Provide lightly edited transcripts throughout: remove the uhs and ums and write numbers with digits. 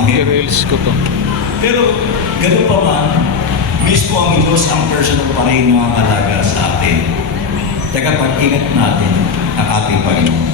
anghel. I-reels ko to. Pero gano'n pa man, mismo ang Diyos ang personal pa rin nangangalaga sa atin. Tagapag-ingat natin ang ating Panginoon.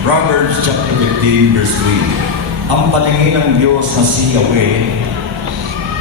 Proverbs chapter 15 verse 3. Ang paningin ng Diyos na si Yahweh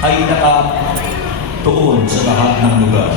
ay nakatuon sa lahat ng lugar.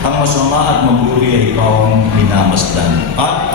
Ang masama at mabuti ay ikaw ang minamasdan. At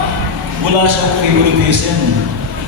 wala siyang favoritism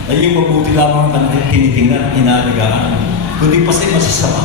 na yung mabuti lamang ang tinitingnan, inaalagaan, kundi pa sa'yo masasama.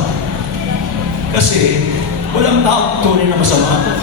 Kasi walang tao tunay na masama.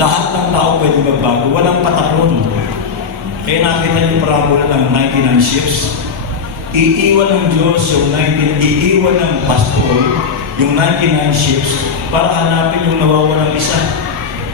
Lahat ng tao pwede magbago. Walang patapon. Kaya nakita yung parabola ng 99 ships. Iiwan ng Diyos yung iiwan ng pastor yung 99 ships para hanapin yung nawawalang isa.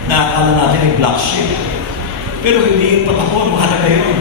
Nakakala natin ay black sheep. Pero hindi yung patapon. Mahalaga yun.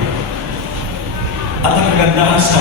At ang kagandahan sa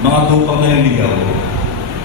mga tupang naniligaw,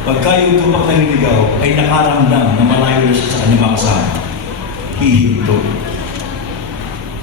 pagka yung tupang naniligaw ay nakaramdam na malayo na siya sa kanyang mga kasama, hihinto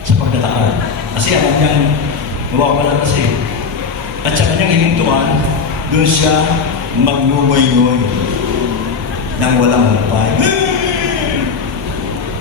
sa pagdataan. Kasi alam niyang mawawala kasi. At sa kanyang hinintuan, doon siya magnungoy-ngoy nang walang hupay.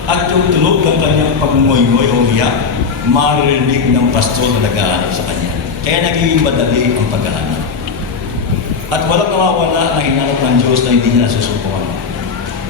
At yung tunog ng kanyang pagnungoy-ngoy o hiyak, maririnig ng pastor na nag-aaral sa kanya. Kaya nagiging madali ang paghahanap. At walang nawawala na hinanap ng Diyos na hindi niya nasusumpuan.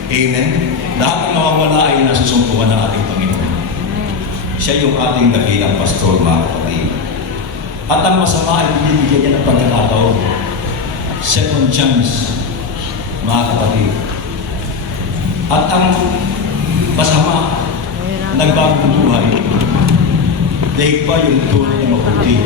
Amen? Lahat ng nawawala ay nasusumpuan ng ating Panginoon. Siya yung ating dakilang pastor, mga kapatid. At ang masama ay binibigyan niya ng pagkakataon. Second chance, mga kapatid. At ang masama, nagbagong buhay. Dahil pa yung tunay na mabuti.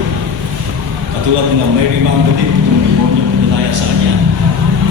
Katulad ng Mary Magdalene, itong demonyo na pinalaya sa kanya.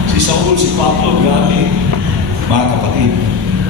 Si Saul, si Pablo, grabe, mga kapatid.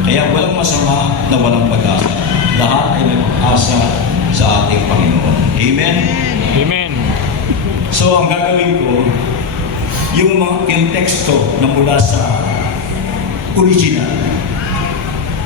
Kaya walang masama na walang pag-asa. Lahat ay may pag-asa sa ating Panginoon. Amen? Amen. So, ang gagawin ko, yung mga teksto na mula sa original,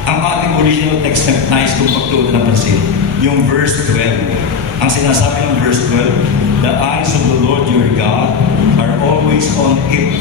ang ating original text na nais kong pagtuon ng pansin, yung verse 12. Ang sinasabi ng verse 12, the eyes of the Lord your God are always on it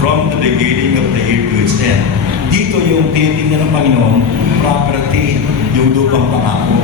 from the beginning of the year to its end. Dito yung tinitingnan ng Panginoon, property, yung lupang pangako.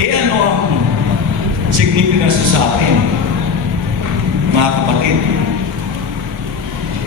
Ano ang significance sa atin, mga kapatid?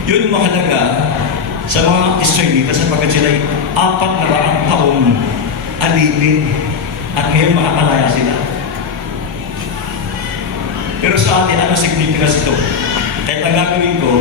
Yun mahalaga sa mga Israelita sapagkat sila'y 400 taong alipin at ngayon makakalaya sila. Pero sa atin, ano significance ito? Kahit ang gagawin ko,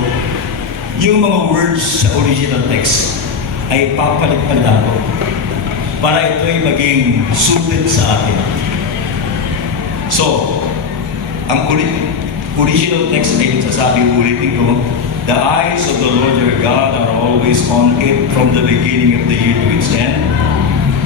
yung mga words sa original text ay papalit-palitan ko para ito ay maging suited sa atin. So, ang original text ay nagsasabi, ulitin ko, the eyes of the Lord your God are always on it from the beginning of the year to its end.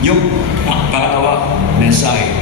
Yung pangalawa, mensahe.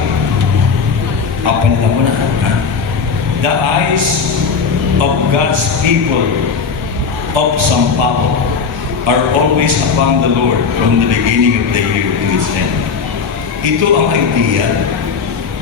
Papalitan mo na. The eyes of God's people of São Paulo are always upon the Lord from the beginning of the year to its end. Ito ang idea.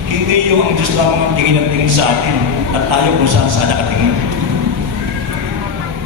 Hindi yung ang Diyos lamang ang tingin ng tingin sa atin at tayo kung saan nakatingin.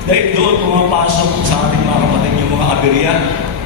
Dahil doon pumapasok sa ating mga kapatid yung mga aberya,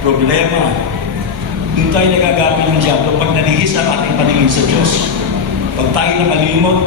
problema. Doon tayo nagagamit ng Diablo pag nanihis ang ating paningin sa Diyos. Pag tayo nakalimot,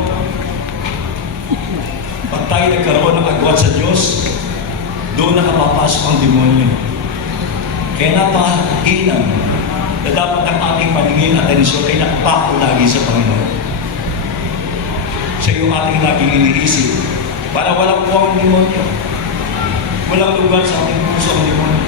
pag tayo nagkaroon ng agwat sa Diyos, doon nakapapasok ang demonyo. Kaya napahinang na dapat ang ating paningin at atensyon ay nakapako lagi sa Panginoon. Siya yung ating laging iniisip para walang puwang demonyo. Walang lugar sa ating puso ang demonyo.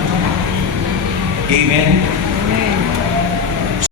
Amen?